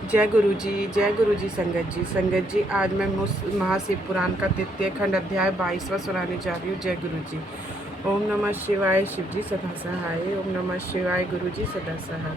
जय गुरु जी संगत जी आज मैं महाशिव पुराण का तृतीय खंड अध्याय 22वां सुनाने जा रही हूँ। जय गुरु जी। ओम नमः शिवाय शिव जी सदा सहाय। ओम नमः शिवाय गुरु जी सदा सहाय।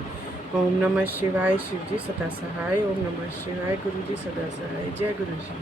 ओम नमः शिवाय शिव जी सदा सहाय। ओम नमः शिवाय गुरु जी सदा सहाय। जय गुरु जी।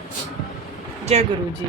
जय गुरु जी।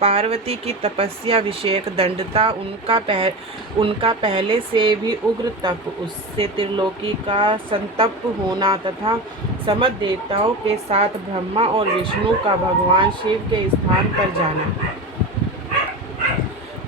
पार्वती की तपस्या विषयक दंडता उनका पहले से भी उग्र तप, उससे त्रिलोकी का संतप्त होना तथा समस्त देवताओं के साथ ब्रह्मा और विष्णु का भगवान शिव के स्थान पर जाना।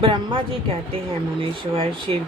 ब्रह्मा जी कहते हैं, मुनीश्वर शिव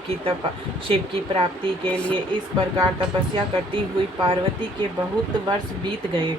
की प्राप्ति के लिए इस प्रकार तपस्या करती हुई पार्वती के बहुत वर्ष बीत गए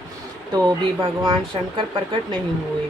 तो भी भगवान शंकर प्रकट नहीं हुए।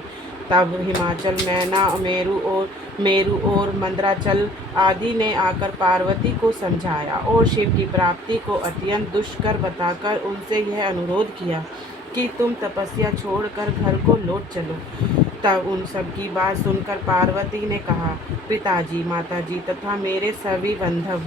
तब हिमाचल, मैना, मेरु और मंदराचल आदि ने आकर पार्वती को समझाया और शिव की प्राप्ति को अत्यंत दुष्कर बताकर उनसे यह अनुरोध किया कि तुम तपस्या छोड़कर घर को लौट चलो। तब उन सब की बात सुनकर पार्वती ने कहा, पिताजी, माताजी तथा मेरे सभी बंधव,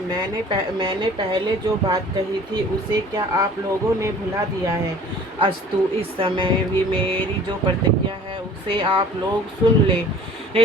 मैंने पहले जो बात कही थी उसे क्या आप लोगों ने भुला दिया है? अस्तु, इस समय भी मेरी जो प्रतिज्ञा है उसे आप लोग सुन लें।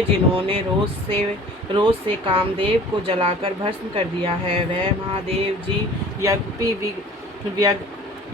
जिन्होंने रोज से कामदेव को जलाकर भस्म कर दिया है, वह महादेव जी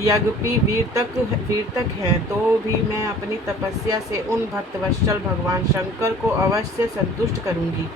यज्ञपी वीर तक हैं, तो भी मैं अपनी तपस्या से उन भक्तवत्सल भगवान शंकर को अवश्य संतुष्ट करूंगी।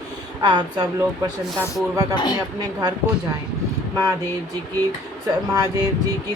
आप सब लोग प्रसन्नता पूर्वक अपने अपने घर को जाएं। महादेव जी की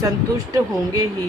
संतुष्ट होंगे ही,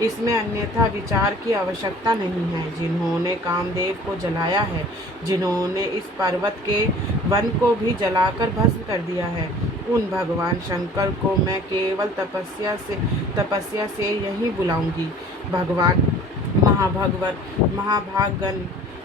इसमें अन्यथा विचार की आवश्यकता नहीं है। जिन्होंने कामदेव को जलाया है, जिन्होंने इस पर्वत के वन को भी जलाकर भस्म कर दिया है, उन भगवान शंकर को मैं केवल तपस्या से यही बुलाऊंगी। भगवान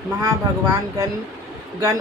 महाभगवान गण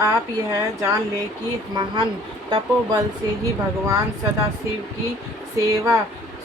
आप यह जान ले कि महान तपोबल से ही भगवान सदाशिव की सेवा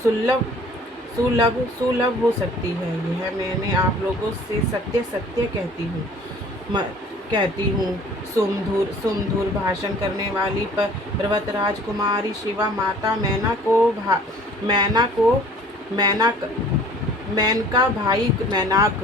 सुलभ हो सकती है। यह मैंने आप लोगों से सत्य कहती हूँ। सुमधुर भाषण करने वाली पर्वतराज कुमारी शिवा माता मैनका भाई मैनाक,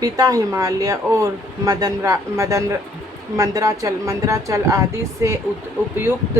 पिता हिमालय और मंदराचल आदि से उपयुक्त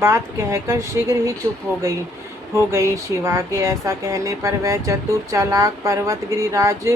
बात कहकर शीघ्र ही चुप हो गई। शिवा के ऐसा कहने पर वह चतुर चालाक पर्वत गिरिराज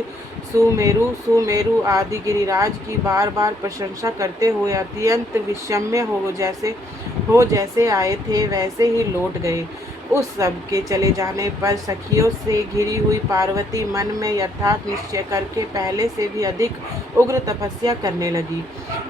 सुमेरु आदि गिरिराज की बार बार प्रशंसा करते हुए अत्यंत विषम्य हो जैसे आए थे वैसे ही लौट गए। उस सब के चले जाने पर सखियों से घिरी हुई पार्वती मन में यथार्थ निश्चय करके पहले से भी अधिक उग्र तपस्या करने लगी।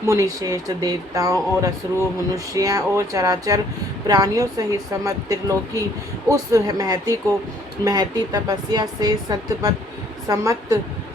मुनिश्रेष्ठ देवताओं और असुरों, मनुष्य और चराचर प्राणियों सहित समस्त त्रिलोकी उस महती तपस्या से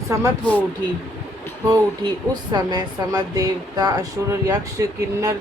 समत हो उठी। उस समय समस्त देवता, असुर, यक्ष, किन्नर,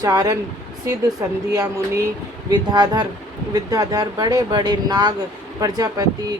चारण, सिद्ध, संध्या, मुनि, विद्याधर, बड़े बड़े नाग, प्रजापति,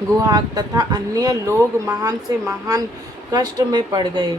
गुहाक तथा अन्य लोग महान से महान कष्ट में पड़ गए,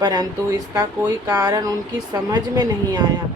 परंतु इसका कोई कारण उनकी समझ में नहीं आया।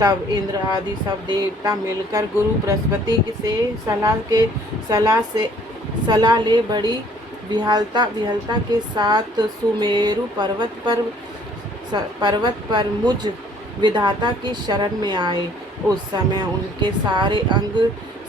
तब इंद्र आदि सब देवता मिलकर गुरु बृहस्पति से सलाह ले बड़ी विह्वलता के साथ सुमेरु पर्वत पर मुझ विधाता की शरण में आए। उस समय उनके सारे अंग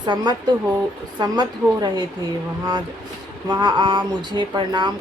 सम्मत हो रहे थे। वहाँ आ मुझे प्रणाम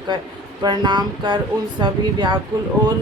कर उन सभी व्याकुल और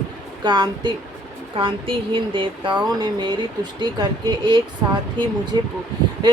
कांतिहीन देवताओं ने मेरी तुष्टि करके एक साथ ही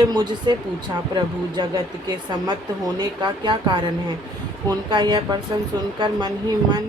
मुझसे पूछा, प्रभु, जगत के सम्मत होने का क्या कारण है? उनका यह प्रश्न सुनकर मन ही मन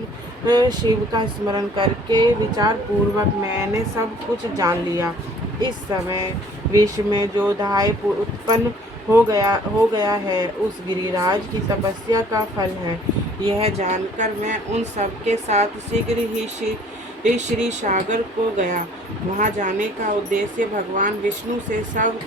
शिव का स्मरण करके विचार पूर्वक मैंने सब कुछ जान लिया। इस समय विश्व में जो धाय उत्पन्न हो गया है उस गिरिराज की तपस्या का फल है। यह जानकर मैं उन सब के साथ शीघ्र ही श्री सागर को गया। वहां जाने का उद्देश्य भगवान विष्णु से सब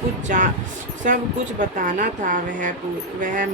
कुछ बताना था। वह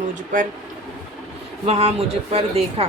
मुझ पर देखा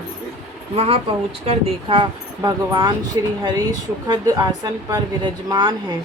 वहां पहुंचकर देखा भगवान श्री हरि सुखद आसन पर विराजमान हैं।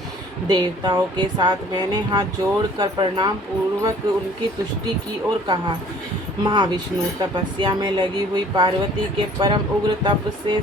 देवताओं के साथ मैंने हाथ जोड़कर प्रणाम पूर्वक उनकी तुष्टि की और कहा, महाविष्णु, तपस्या में लगी हुई पार्वती के परम उग्र तप से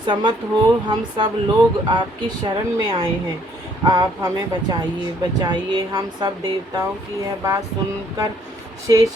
सम्मत हो हम सब लोग आपकी शरण में आए हैं। आप हमें बचाइए, बचाइए। हम सब देवताओं की यह बात सुनकर शेष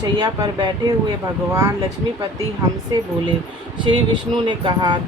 शैया पर बैठे हुए भगवान लक्ष्मीपति हमसे बोले। श्री विष्णु ने कहा,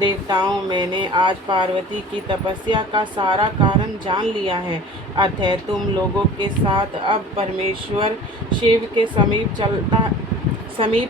देवताओं, मैंने आज पार्वती की तपस्या का सारा कारण जान लिया है। अतः तुम लोगों के साथ अब परमेश्वर शिव के समीप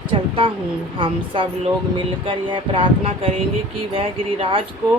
चलता हूँ। हम सब लोग मिलकर यह प्रार्थना करेंगे कि वह गिरिराज को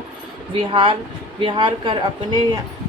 विहार कर अपने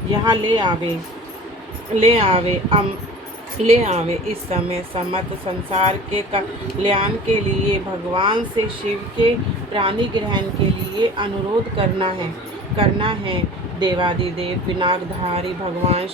यहाँ ले आवे। इस समय समस्त संसार के कल्याण के लिए भगवान से शिव के प्राणी ग्रहण के लिए अनुरोध करना है। देवादिदेव पिनाकधारी भगवान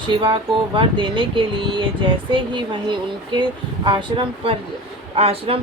शिवा को वर देने के लिए जैसे ही वहीं उनके आश्रम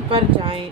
पर जाएं,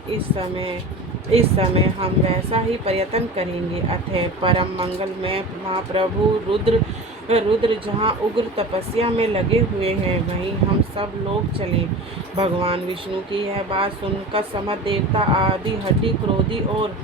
इस समय हम वैसा ही प्रयत्न करेंगे। अतः परम मंगलमय महाप्रभु रुद्र जहाँ उग्र तपस्या में लगे हुए हैं, वहीं हम सब लोग चलें। भगवान विष्णु की यह बात सुनकर समस्त देवता आदि हठी, क्रोधी और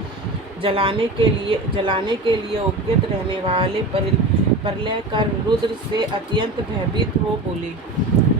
जलाने के लिए उद्यत रहने वाले प्रलय कर रुद्र से अत्यंत भयभीत हो बोले।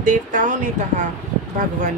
देवताओं ने कहा, भगवान,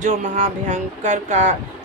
जो महाभयंकर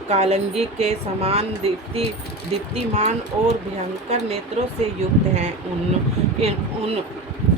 कालंगी के समान दीप्तिमान और भयंकर नेत्रों से युक्त हैं,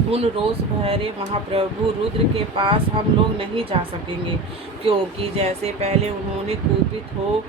उन रोष भरे महाप्रभु रुद्र के पास हम लोग नहीं जा सकेंगे, क्योंकि जैसे पहले उन्होंने कुपित हो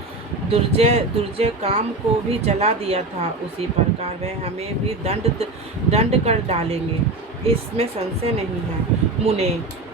दुर्जय काम को भी जला दिया था, उसी प्रकार वह हमें भी दंड कर डालेंगे। इसमें संशय नहीं है। मुने,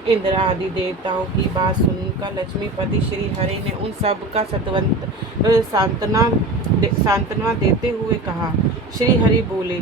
इंद्र आदि देवताओं की बात सुनकर लक्ष्मीपति श्री हरि ने उन सब का सांत्वना देते हुए कहा। श्री हरि बोले,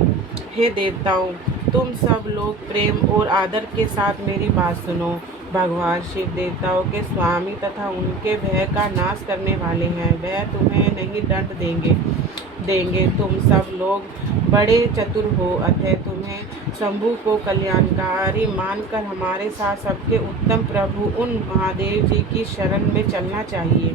हे देवताओं, तुम सब लोग प्रेम और आदर के साथ मेरी बात सुनो। भगवान शिव देवताओं के स्वामी तथा उनके भय का नाश करने वाले हैं। वह तुम्हें नहीं दंड देंगे। तुम सब लोग बड़े चतुर हो, अतः तुम्हें शंभु को कल्याणकारी मानकर हमारे साथ सबके उत्तम प्रभु उन महादेव जी की शरण में चलना चाहिए।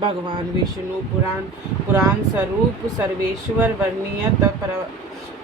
भगवान विष्णु पुराण स्वरूप सर्वेश्वर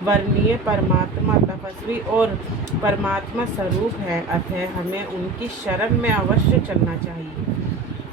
वर्णीय परमात्मा, तपस्वी और परमात्मा स्वरूप है। अतः हमें उनकी शरण में अवश्य चलना चाहिए।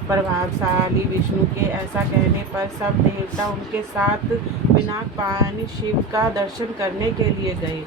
प्रभावशाली विष्णु के ऐसा कहने पर सब देवता उनके साथ पिनाकपाणि शिव का दर्शन करने के लिए गए।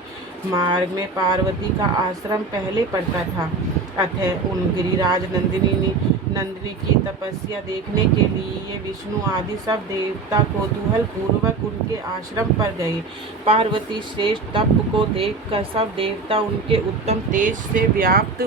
मार्ग में पार्वती का आश्रम पहले पड़ता था। अतः उन गिरिराज नंदिनी की तपस्या देखने के लिए विष्णु आदि सब देवता कौतूहल पूर्वक उनके आश्रम पर गए। पार्वती श्रेष्ठ तप को देखकर सब देवता उनके उत्तम तेज से व्याप्त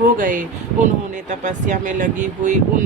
हो गए। उन्होंने तपस्या में लगी हुई उन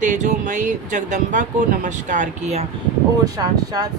तेजोमयी जगदम्बा को नमस्कार किया और साक्षात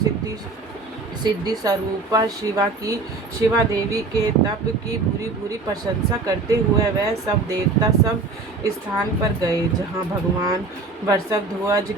सिद्धि स्वरूपा शिवा देवी के तप की भूरी प्रशंसा करते हुए वह सब देवता सब स्थान पर गए जहाँ भगवान वृषभध्वज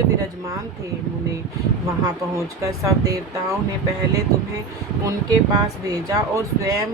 विराजमान थे। मुने, वहाँ पहुंचकर सब देवताओं ने पहले तुम्हें उनके पास भेजा और स्वयं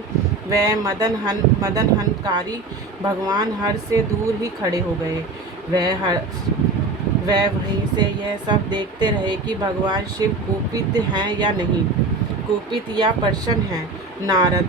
वह मदनहनकारी भगवान हर से दूर ही खड़े हो गए। वह वहीं से यह सब देखते रहे कि भगवान शिव कुपित हैं या नहीं, कुपित या प्रसन्न हैं। नारद,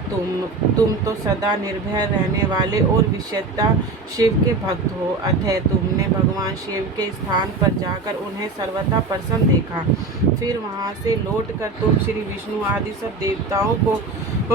तुम तो सदा निर्भय रहने वाले और विशेषतः शिव के भक्त हो, अतः तुमने भगवान शिव के स्थान पर जाकर उन्हें सर्वथा प्रसन्न देखा। फिर वहां से लौटकर तुम श्री विष्णु आदि सब देवताओं को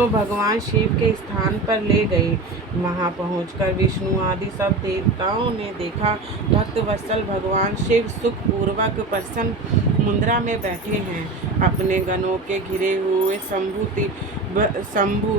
भगवान शिव के स्थान पर ले गए। वहां पहुंचकर विष्णु आदि सब देवताओं ने देखा भक्तवत्सल भगवान शिव सुखपूर्वक प्रसन्न मुद्रा में बैठे हैं। अपने गणों के घिरे हुए शंभु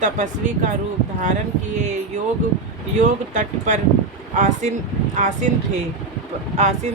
तपस्वी का रूप धारण किए योग तट पर आसीन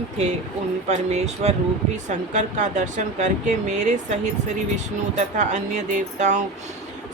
थे। उन परमेश्वर रूपी शंकर का दर्शन करके मेरे सहित श्री विष्णु तथा अन्य देवताओं,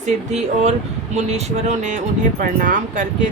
सिद्धि और मुनीश्वरों ने उन्हें प्रणाम करके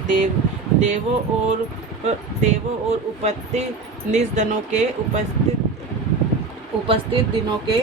देवों और देवों और उपस्थित दिनों के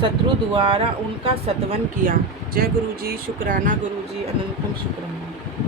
शत्रु द्वारा उनका सत्वन किया। जय गुरु जी, शुक्राना गुरु जी, अनंतम शुक्राना।